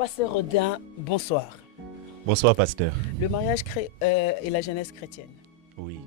Pasteur Rodin, bonsoir. Bonsoir, pasteur. Le mariage et la jeunesse chrétienne. Oui.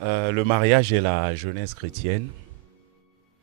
Le mariage et la jeunesse chrétienne,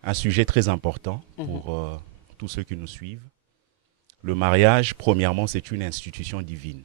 un sujet très important pour tous ceux qui nous suivent. Le mariage, premièrement, c'est une institution divine.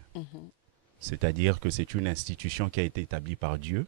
C'est-à-dire que c'est une institution qui a été établie par Dieu,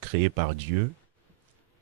créée par Dieu,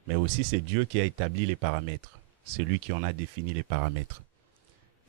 mais aussi c'est Dieu qui a établi les paramètres. C'est lui qui en a défini les paramètres.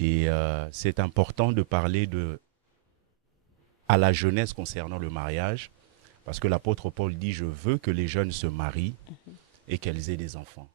Et c'est important de parler à la jeunesse concernant le mariage, parce que l'apôtre Paul dit « Je veux que les jeunes se marient et qu'elles aient des enfants ».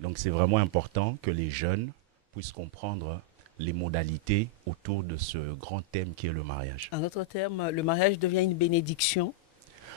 Donc c'est vraiment important que les jeunes puissent comprendre les modalités autour de ce grand thème qui est le mariage. En d'autres termes, le mariage devient une bénédiction.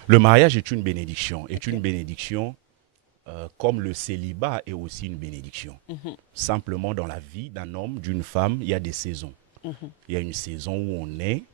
Le mariage est une bénédiction, comme le célibat est aussi une bénédiction. Simplement dans la vie d'un homme, d'une femme, il y a des saisons. Il y a une saison où on naît,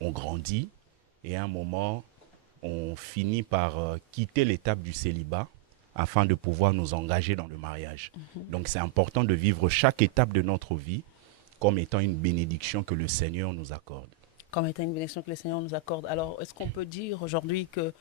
on grandit, et à un moment, on finit par quitter l'étape du célibat afin de pouvoir nous engager dans le mariage. Donc c'est important de vivre chaque étape de notre vie comme étant une bénédiction que le Seigneur nous accorde. Comme étant une bénédiction que le Seigneur nous accorde. Alors, est-ce qu'on peut dire aujourd'hui que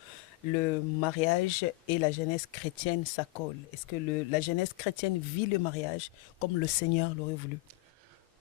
le mariage et la jeunesse chrétienne s'accolent? Est-ce que la jeunesse chrétienne vit le mariage comme le Seigneur l'aurait voulu?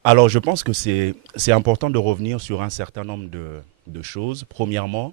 Alors, je pense que c'est important de revenir sur un certain nombre de choses. Premièrement,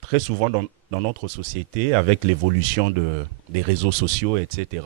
très souvent dans notre société, avec l'évolution des réseaux sociaux, etc.,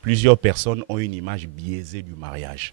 plusieurs personnes ont une image biaisée du mariage.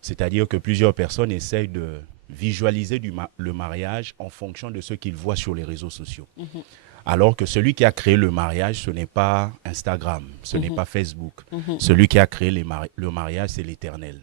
C'est-à-dire que plusieurs personnes essayent de visualiser le mariage en fonction de ce qu'ils voient sur les réseaux sociaux. Alors que celui qui a créé le mariage, ce n'est pas Instagram, ce n'est pas Facebook. Celui qui a créé le mariage, c'est l'Éternel.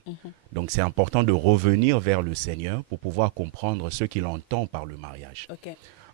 Donc c'est important de revenir vers le Seigneur pour pouvoir comprendre ce qu'il entend par le mariage.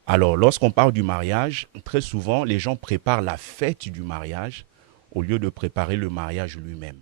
Alors lorsqu'on parle du mariage, très souvent les gens préparent la fête du mariage au lieu de préparer le mariage lui-même.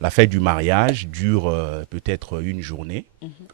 La fête du mariage dure peut-être une journée.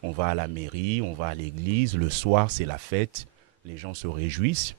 On va à la mairie, on va à l'église. Le soir, c'est la fête. Les gens se réjouissent.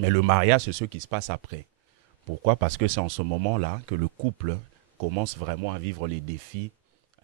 Mais le mariage, c'est ce qui se passe après. Pourquoi? Parce que c'est en ce moment-là que le couple commence vraiment à vivre les défis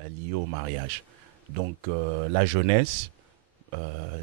liés au mariage. Donc, la jeunesse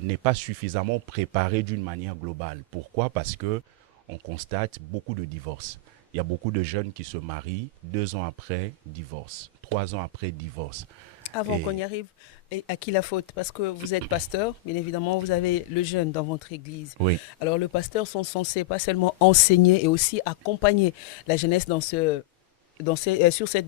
n'est pas suffisamment préparée d'une manière globale. Pourquoi? Parce qu'on constate beaucoup de divorces. Il y a beaucoup de jeunes qui se marient, 2 ans après, divorce. 3 ans après, divorce. Avant qu'on y arrive, et à qui la faute? Parce que vous êtes pasteur, bien évidemment, vous avez le jeune dans votre église. Oui. Alors, les pasteurs sont censés pas seulement enseigner et aussi accompagner la jeunesse sur cette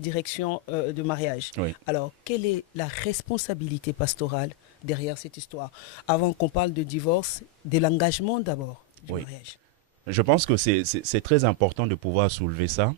direction de mariage. Oui. Alors, quelle est la responsabilité pastorale derrière cette histoire? Avant qu'on parle de divorce, de l'engagement d'abord du mariage. Je pense que c'est très important de pouvoir soulever ça.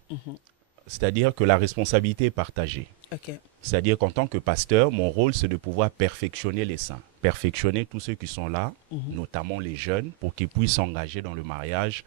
C'est-à-dire que la responsabilité est partagée. C'est-à-dire qu'en tant que pasteur, mon rôle, c'est de pouvoir perfectionner les saints. Perfectionner tous ceux qui sont là, notamment les jeunes, pour qu'ils puissent s'engager dans le mariage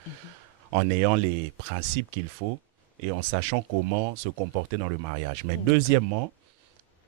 en ayant les principes qu'il faut et en sachant comment se comporter dans le mariage. Mais deuxièmement,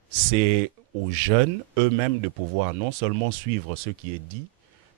c'est aux jeunes eux-mêmes de pouvoir non seulement suivre ce qui est dit,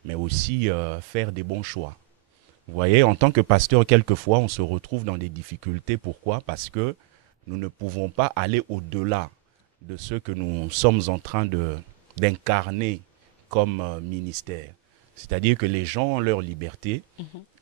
mais aussi faire des bons choix. Vous voyez, en tant que pasteur, quelquefois, on se retrouve dans des difficultés. Pourquoi? Parce que nous ne pouvons pas aller au-delà de ce que nous sommes en train d'incarner comme ministère. C'est-à-dire que les gens ont leur liberté.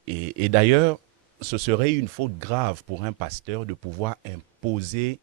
Et d'ailleurs, ce serait une faute grave pour un pasteur de pouvoir imposer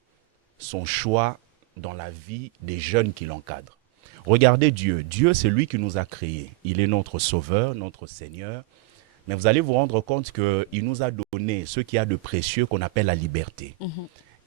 son choix dans la vie des jeunes qui l'encadrent. Regardez Dieu. Dieu, c'est lui qui nous a créés. Il est notre sauveur, notre Seigneur. Mais vous allez vous rendre compte qu'il nous a donné ce qu'il y a de précieux qu'on appelle la liberté.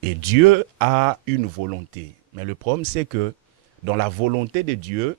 Et Dieu a une volonté. Mais le problème, c'est que dans la volonté de Dieu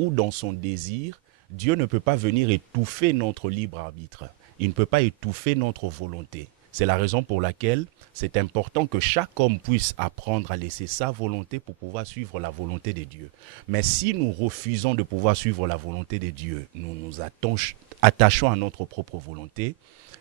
ou dans son désir, Dieu ne peut pas venir étouffer notre libre arbitre. Il ne peut pas étouffer notre volonté. C'est la raison pour laquelle c'est important que chaque homme puisse apprendre à laisser sa volonté pour pouvoir suivre la volonté de Dieu. Mais si nous refusons de pouvoir suivre la volonté de Dieu, nous nous attachons à notre propre volonté,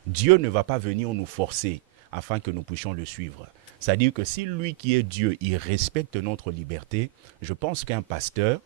Dieu ne va pas venir nous forcer afin que nous puissions le suivre. C'est-à-dire que si lui qui est Dieu, il respecte notre liberté, je pense qu'un pasteur,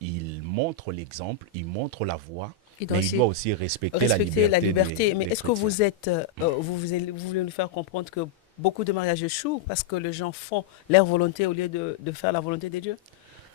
il montre l'exemple, il montre la voie, mais il doit aussi respecter la liberté. Mais est-ce que vous voulez nous faire comprendre que beaucoup de mariages échouent parce que les gens font leur volonté au lieu de faire la volonté de Dieu.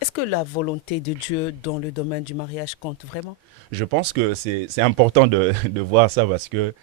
Est-ce que la volonté de Dieu dans le domaine du mariage compte vraiment? Je pense que c'est important de voir ça parce que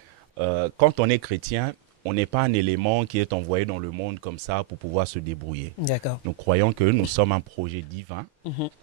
quand on est chrétien, on n'est pas un élément qui est envoyé dans le monde comme ça pour pouvoir se débrouiller. D'accord. Nous croyons que nous sommes un projet divin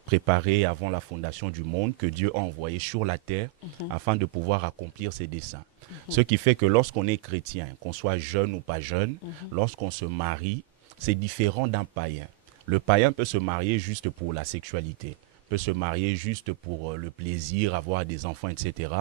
préparé avant la fondation du monde que Dieu a envoyé sur la terre afin de pouvoir accomplir ses desseins. Ce qui fait que lorsqu'on est chrétien, qu'on soit jeune ou pas jeune, lorsqu'on se marie, c'est différent d'un païen. Le païen peut se marier juste pour la sexualité, peut se marier juste pour le plaisir, avoir des enfants, etc.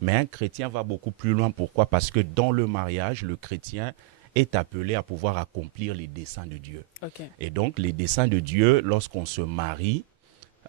Mais un chrétien va beaucoup plus loin. Pourquoi? Parce que dans le mariage, le chrétien est appelé à pouvoir accomplir les desseins de Dieu. Okay. Et donc, les desseins de Dieu, lorsqu'on se marie,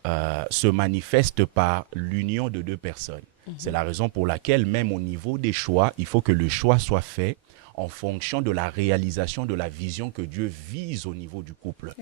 se manifestent par l'union de deux personnes. C'est la raison pour laquelle, même au niveau des choix, il faut que le choix soit fait en fonction de la réalisation de la vision que Dieu vise au niveau du couple.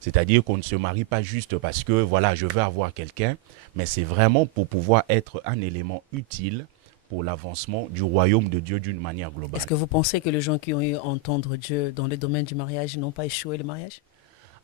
C'est-à-dire qu'on ne se marie pas juste parce que, voilà, je veux avoir quelqu'un, mais c'est vraiment pour pouvoir être un élément utile pour l'avancement du royaume de Dieu d'une manière globale. Est-ce que vous pensez que les gens qui ont eu à entendre Dieu dans le domaine du mariage n'ont pas échoué le mariage?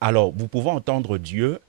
Alors, vous pouvez entendre Dieu,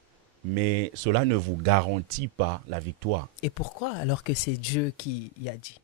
mais cela ne vous garantit pas la victoire. Et pourquoi alors que c'est Dieu qui y a dit?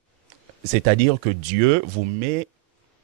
C'est-à-dire que Dieu vous met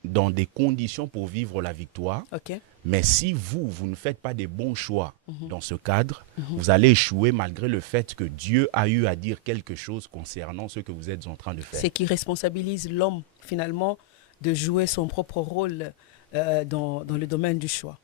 dans des conditions pour vivre la victoire. Okay. Mais si vous ne faites pas des bons choix dans ce cadre, vous allez échouer malgré le fait que Dieu a eu à dire quelque chose concernant ce que vous êtes en train de faire. C'est qui responsabilise l'homme finalement de jouer son propre rôle dans le domaine du choix.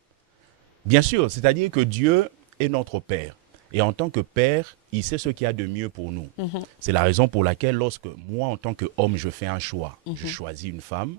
Bien sûr, c'est-à-dire que Dieu est notre Père. Et en tant que Père, il sait ce qu'il y a de mieux pour nous. C'est la raison pour laquelle lorsque moi, en tant qu'homme, je fais un choix, je choisis une femme,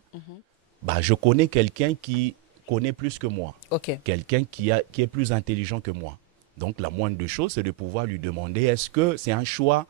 je connais quelqu'un qui connaît plus que moi, quelqu'un qui est plus intelligent que moi. Donc, la moindre des choses, c'est de pouvoir lui demander, est-ce que c'est un choix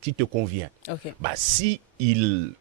qui te convient? Si il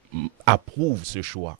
approuve ce choix,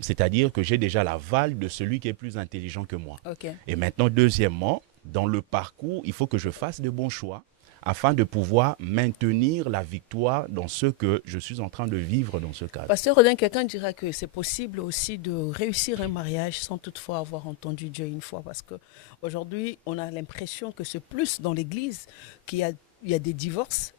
c'est-à-dire que j'ai déjà l'aval de celui qui est plus intelligent que moi. Et maintenant, deuxièmement, dans le parcours, il faut que je fasse de bons choix afin de pouvoir maintenir la victoire dans ce que je suis en train de vivre dans ce cadre. Pasteur Rodin, quelqu'un dira que c'est possible aussi de réussir un mariage sans toutefois avoir entendu Dieu une fois, parce qu'aujourd'hui, on a l'impression que c'est plus dans l'Église qu'il y a des divorces,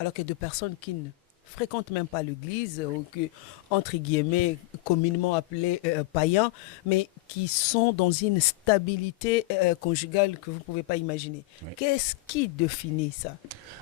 alors qu'il y a des personnes qui ne fréquentent même pas l'église, ou que, entre guillemets, communément appelés païens, mais qui sont dans une stabilité conjugale que vous ne pouvez pas imaginer. Oui. Qu'est-ce qui définit ça?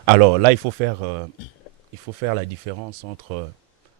Alors là, il faut faire la différence entre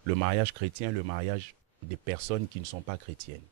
le mariage chrétien et le mariage des personnes qui ne sont pas chrétiennes.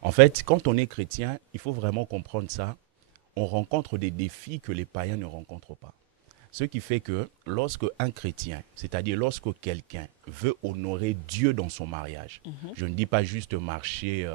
En fait, quand on est chrétien, il faut vraiment comprendre ça. On rencontre des défis que les païens ne rencontrent pas. Ce qui fait que lorsque un chrétien, c'est-à-dire lorsque quelqu'un veut honorer Dieu dans son mariage, je ne dis pas juste marcher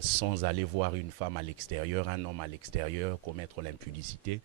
sans aller voir une femme à l'extérieur, un homme à l'extérieur, commettre l'impudicité,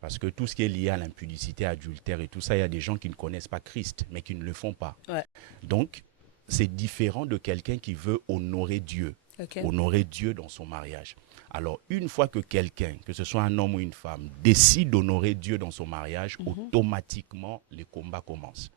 parce que tout ce qui est lié à l'impudicité, adultère et tout ça, il y a des gens qui ne connaissent pas Christ, mais qui ne le font pas. Ouais. Donc, c'est différent de quelqu'un qui veut honorer Dieu, honorer Dieu dans son mariage. Alors, une fois que quelqu'un, que ce soit un homme ou une femme, décide d'honorer Dieu dans son mariage, automatiquement, les combats commencent.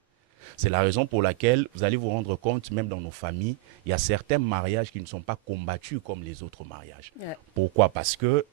C'est la raison pour laquelle vous allez vous rendre compte, même dans nos familles, il y a certains mariages qui ne sont pas combattus comme les autres mariages. Ouais. Pourquoi? Parce que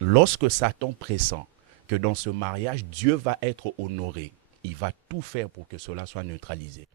lorsque Satan pressent que dans ce mariage, Dieu va être honoré, il va tout faire pour que cela soit neutralisé.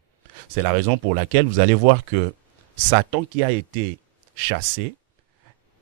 C'est la raison pour laquelle vous allez voir que Satan qui a été chassé,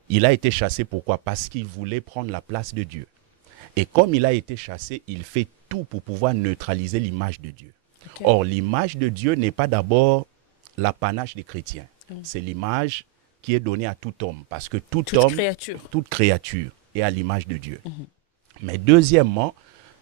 il a été chassé pourquoi? Parce qu'il voulait prendre la place de Dieu. Et comme il a été chassé, il fait tout pour pouvoir neutraliser l'image de Dieu. Or, l'image de Dieu n'est pas d'abord l'apanage des chrétiens. C'est l'image qui est donnée à tout homme. Parce que toute créature est à l'image de Dieu. Mais deuxièmement,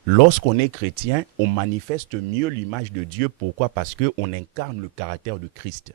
lorsqu'on est chrétien, on manifeste mieux l'image de Dieu. Pourquoi? Parce qu'on incarne le caractère de Christ.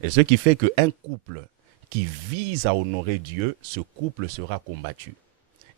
Et ce qui fait qu'un couple qui vise à honorer Dieu, ce couple sera combattu.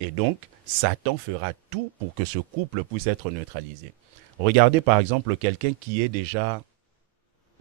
Et donc, Satan fera tout pour que ce couple puisse être neutralisé. Regardez par exemple quelqu'un qui est déjà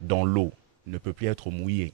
dans l'eau, ne peut plus être mouillé.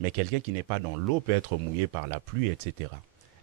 Mais quelqu'un qui n'est pas dans l'eau peut être mouillé par la pluie, etc.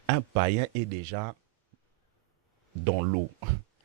Un païen est déjà dans l'eau.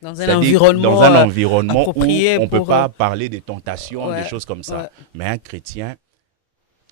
Dans un environnement où on ne peut pas parler des tentations, des choses comme ça. Mais un chrétien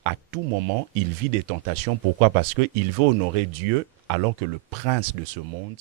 à tout moment, il vit des tentations. Pourquoi? Parce qu'il veut honorer Dieu, alors que le prince de ce monde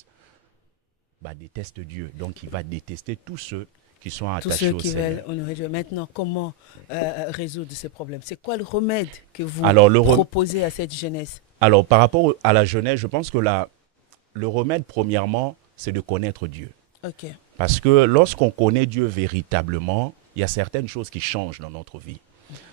déteste Dieu. Donc, il va détester tous ceux qui sont attachés au Seigneur. Tous ceux qui veulent honorer Dieu. Maintenant, comment résoudre ces problèmes? C'est quoi le remède que vous proposez à cette jeunesse? Alors, par rapport à la jeunesse, je pense que le remède, premièrement, c'est de connaître Dieu. Okay. Parce que lorsqu'on connaît Dieu véritablement, il y a certaines choses qui changent dans notre vie.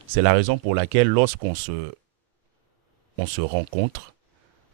C'est la raison pour laquelle lorsqu'on se rencontre,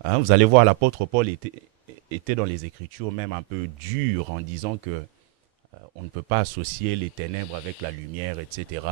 vous allez voir, l'apôtre Paul était dans les Écritures même un peu dur en disant que on ne peut pas associer les ténèbres avec la lumière, etc.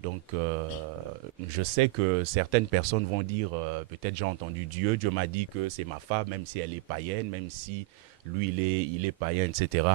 Donc, je sais que certaines personnes vont dire, peut-être j'ai entendu Dieu m'a dit que c'est ma femme, même si elle est païenne, même si lui, il est païen, etc.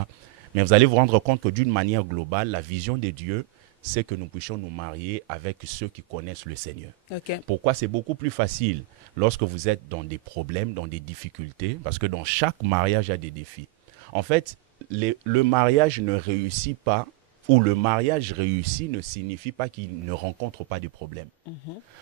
Mais vous allez vous rendre compte que d'une manière globale, la vision de Dieu, c'est que nous puissions nous marier avec ceux qui connaissent le Seigneur. Okay. Pourquoi? C'est beaucoup plus facile lorsque vous êtes dans des problèmes, dans des difficultés, parce que dans chaque mariage, il y a des défis. En fait, le mariage ne réussit pas, ou le mariage réussi ne signifie pas qu'il ne rencontre pas de problèmes.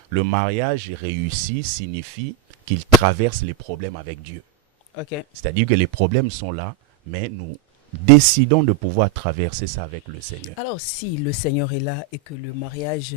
Le mariage réussi signifie qu'il traverse les problèmes avec Dieu. Okay. C'est-à-dire que les problèmes sont là, mais nous décidons de pouvoir traverser ça avec le Seigneur. Alors, si le Seigneur est là et que le mariage,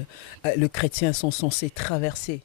les chrétiens sont censés traverser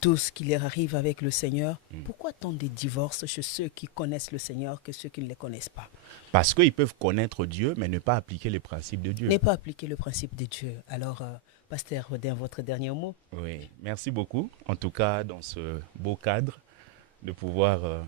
tout ce qui leur arrive avec le Seigneur, pourquoi tant de divorces chez ceux qui connaissent le Seigneur que ceux qui ne le connaissent pas? Parce qu'ils peuvent connaître Dieu, mais ne pas appliquer les principes de Dieu. Ne pas appliquer le principe de Dieu. Alors, Pasteur Rodin, votre dernier mot? Oui, merci beaucoup. En tout cas, dans ce beau cadre, de pouvoir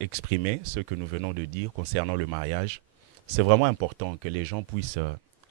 exprimer ce que nous venons de dire concernant le mariage. C'est vraiment important que les gens puissent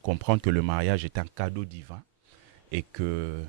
comprendre que le mariage est un cadeau divin et que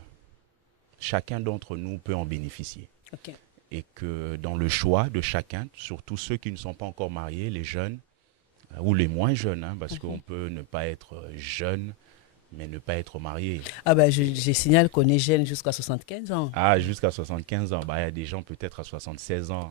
chacun d'entre nous peut en bénéficier. Okay. Et que dans le choix de chacun, surtout ceux qui ne sont pas encore mariés, les jeunes ou les moins jeunes, parce qu'on peut ne pas être jeune, mais ne pas être marié. Ah ben, je signale qu'on est jeune jusqu'à 75 ans. Ah, jusqu'à 75 ans. Il y a des gens peut-être à 76 ans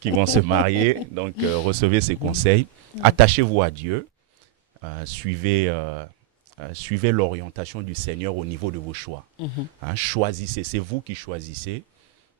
qui vont se marier. Donc, recevez ces conseils. Attachez-vous à Dieu. Suivez l'orientation du Seigneur au niveau de vos choix. Choisissez, c'est vous qui choisissez.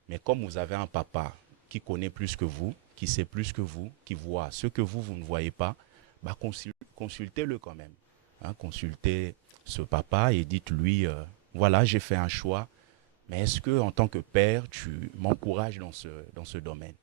Mais comme vous avez un papa qui connaît plus que vous, qui sait plus que vous, qui voit ce que vous ne voyez pas, consultez-le quand même. Consultez ce papa et dites-lui, voilà, j'ai fait un choix, mais est-ce que en tant que père, tu m'encourages dans ce domaine?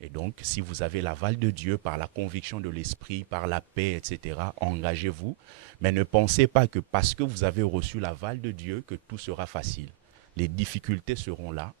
Et donc, si vous avez l'aval de Dieu par la conviction de l'esprit, par la paix, etc., engagez-vous. Mais ne pensez pas que parce que vous avez reçu l'aval de Dieu, que tout sera facile. Les difficultés seront là,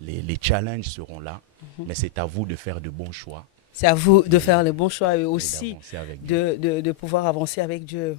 les challenges seront là, mais c'est à vous de faire de bons choix. C'est à vous de faire les bons choix et aussi de pouvoir avancer avec Dieu.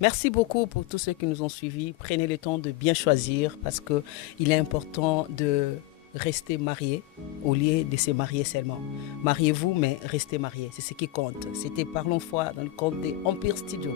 Merci beaucoup pour tous ceux qui nous ont suivis. Prenez le temps de bien choisir parce qu'il est important de rester marié au lieu de se marier seulement. Mariez-vous, mais restez mariés. C'est ce qui compte. C'était Parlons Foi dans le cadre des Empire Studio.